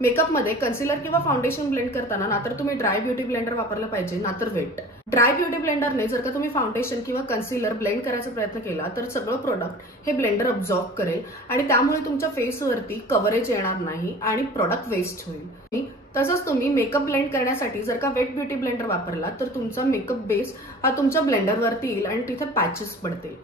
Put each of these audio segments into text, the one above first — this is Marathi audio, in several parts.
मेकअपमध्ये कन्सिलर किंवा फाउंडेशन ब्लेंड करताना ना तर तुम्ही ड्राय ब्युटी ब्लेंडर वापरलं पाहिजे ना तर वेट. ड्राय ब्युटी ब्लेंडरने जर का तुम्ही फाउंडेशन किंवा कन्सिलर ब्लेंड करायचा प्रयत्न केला तर सगळं प्रोडक्ट हे ब्लेंडर अब्झॉर्ब करेल आणि त्यामुळे तुमच्या फेसवरती कव्हरेज येणार नाही आणि प्रोडक्ट वेस्ट होईल. तसंच तुम्ही मेकअप ब्लेंड करण्यासाठी जर का वेट ब्युटी ब्लेंडर वापरला तर तुमचा मेकअप बेस हा तुमच्या ब्लेंडरवरती येईल आणि तिथे पॅचेस पडतील,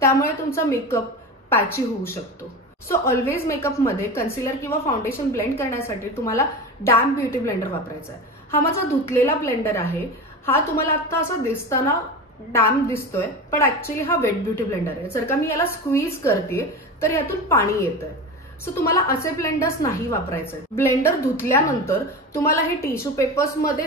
त्यामुळे तुमचा मेकअप पॅची होऊ शकतो. सो ऑलवेज मेकअपमध्ये कन्सिलर किंवा फाउंडेशन ब्लेंड करण्यासाठी तुम्हाला डॅम्प ब्युटी ब्लेंडर वापरायचा आहे. हा माझा धुतलेला ब्लेंडर आहे. हा तुम्हाला आता असा दिसताना डॅम्प दिसतोय, पण ऍक्च्युअली हा वेट ब्युटी ब्लेंडर आहे. जर का मी याला स्क्वीज करते तर यातून पाणी येतंय. सो तुम्हाला असे ब्लेंडर्स नाही वापरायचे. ब्लेंडर धुतल्यानंतर तुम्हाला हे टिश्यू पेपर्स मध्ये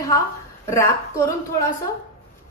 हा रॅप करून थोडासा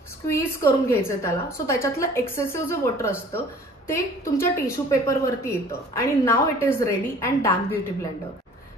स्क्वीज करून घ्यायचंय त्याला. सो त्याच्यातलं एक्सेसिव्ह जे वॉटर असतं ते तुमच्या टिश्यू पेपरवरती येतं आणि now it is ready and damp beauty blender.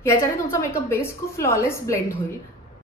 याच्याने तुमचा मेकअप बेस खूप फ्लॉलेस ब्लेंड होईल.